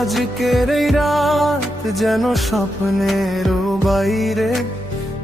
আজকের এই রাত যেন স্বপ্নের বাইরে,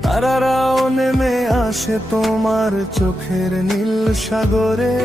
তারারাও নেমে আসে তোমার চোখের নীল সাগরে।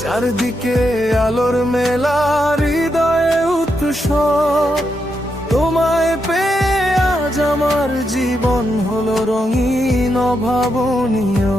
চারদিকে আলোর মেলা, হৃদয়ে উৎসব, তোমায় পেয়ে আজ আমার জীবন হলো রঙিন অভাবনীয়।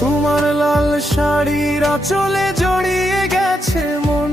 তোমার লাল শাড়ির আঁচলে জড়িয়ে গেছে মন,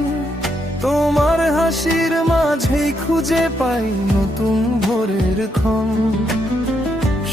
তোমার হাসির মাঝেই খুঁজে পাই নতুন ভোরের ক্ষণ।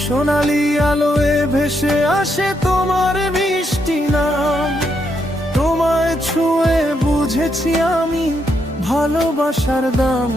সোনালি আলোয় ভেসে আসে তোমার মিষ্টি নাম, তোমায় ছুঁয়ে বুঝেছি আমি ভালোবাসার দাম।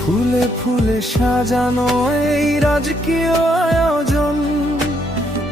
ফুলে ফুলে সাজানো এই রাজকীয় আয়োজন,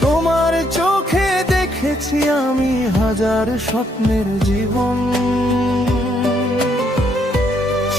তোমার চোখে দেখেছি আমি হাজার স্বপ্নের জীবন।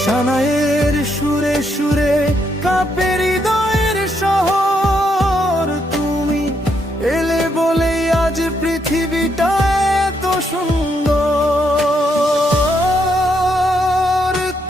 সানাইয়ের সুরে সুরে কাঁপে হৃদয়ের শহর, তুমি এলে বলেই আজ পৃথিবীটা এত সুন্দর।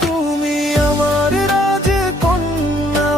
তুমি আমার রাজকন্যা,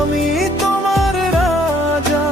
আমি তোমার রাজা,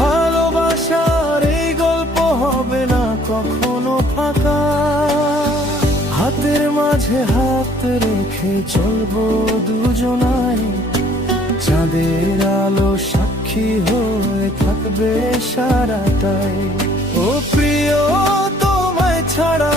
ভালোবাসার এই গল্প হবে না কখনো ফাঁকা। হাতের মাঝে হাত রেখে চলবো দুজনাই, চাঁদের আলো সাক্ষী হয়ে থাকবে সারাটাই। ও প্রিয়, তোমায় ছাড়া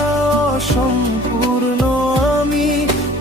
সম্পূর্ণ আমি,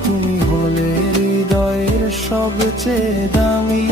তুমি হলে হৃদয়ের সবচেয়ে দামি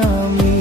নামি।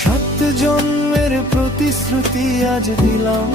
7 জন্মের প্রতিশ্রুতি আজ দিলাম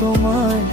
তোমায়,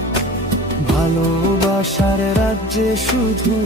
ভালোবাসার রাজ্যে শুধু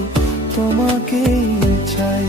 তোমাকেই চাই।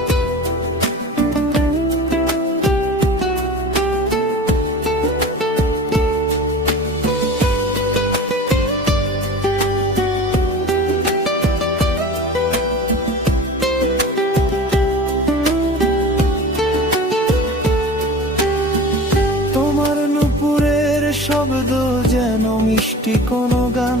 শব্দ যেন মিষ্টি কোনো গান,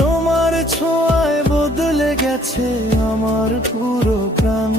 তোমার ছোঁয়ায় বদলে গেছে আমার পুরো প্রাণ।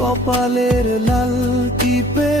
কপালের লাল টিপে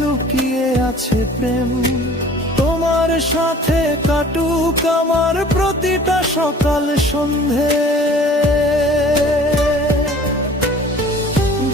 লুকিয়ে আছে প্রেম, তোমার সাথে কাটুক আমার প্রতিটা সকাল সন্ধে।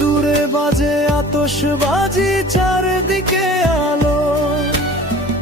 দূরে বাজে আতশবাজি, চারদিকে আলো,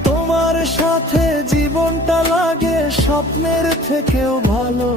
তোমার সাথে জীবনটা লাগে স্বপ্নের থেকেও ভালো।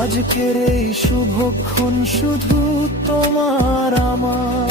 আজকের এই শুভক্ষণ শুধু তোমার আমার,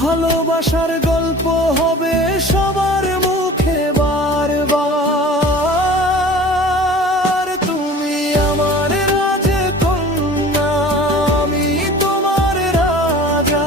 ভালোবাসার গল্প হবে সবার মুখে বারবার। তুমি আমার রাজকন্যা, আমি তোমার রাজা,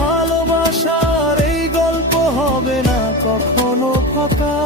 ভালোবাসার এই গল্প হবে না কখনো ফাঁকা।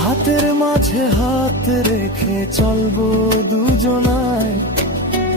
হাতের মাঝে হাত রেখে চলবো দুজনায়,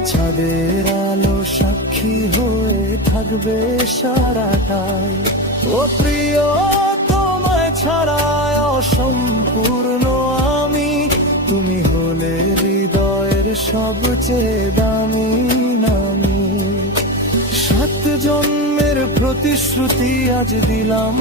চাঁদের আলো সাক্ষী হয়ে থাকবে সারাটাই। ও প্রিয়, তোমায় ছাড়ায় অসম্পূর্ণ আমি, তুমি হলে হৃদয়ের সবচেয়ে দামি নামি। 7 জন্মের প্রতিশ্রুতি আজ দিলাম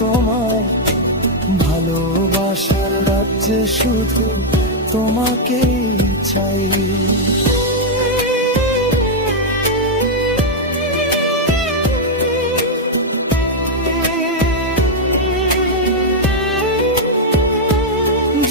তোমায়, ভালোবাসার রাজ্যে শুধু তোমাকেই চাই।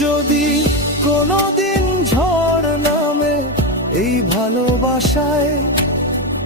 যদি কোনোদিন ঝড় নামে এই ভালোবাসায়,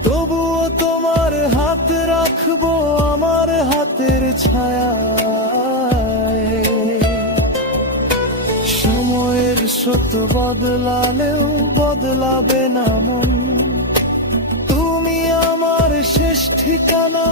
তবুও তোমার হাত রাখবো আমার হাতের ছায়ায়। সময়ের স্রোত বদলালেও বদলাবে না মন, তুমি আমার শেষ ঠিকানা,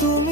তুমি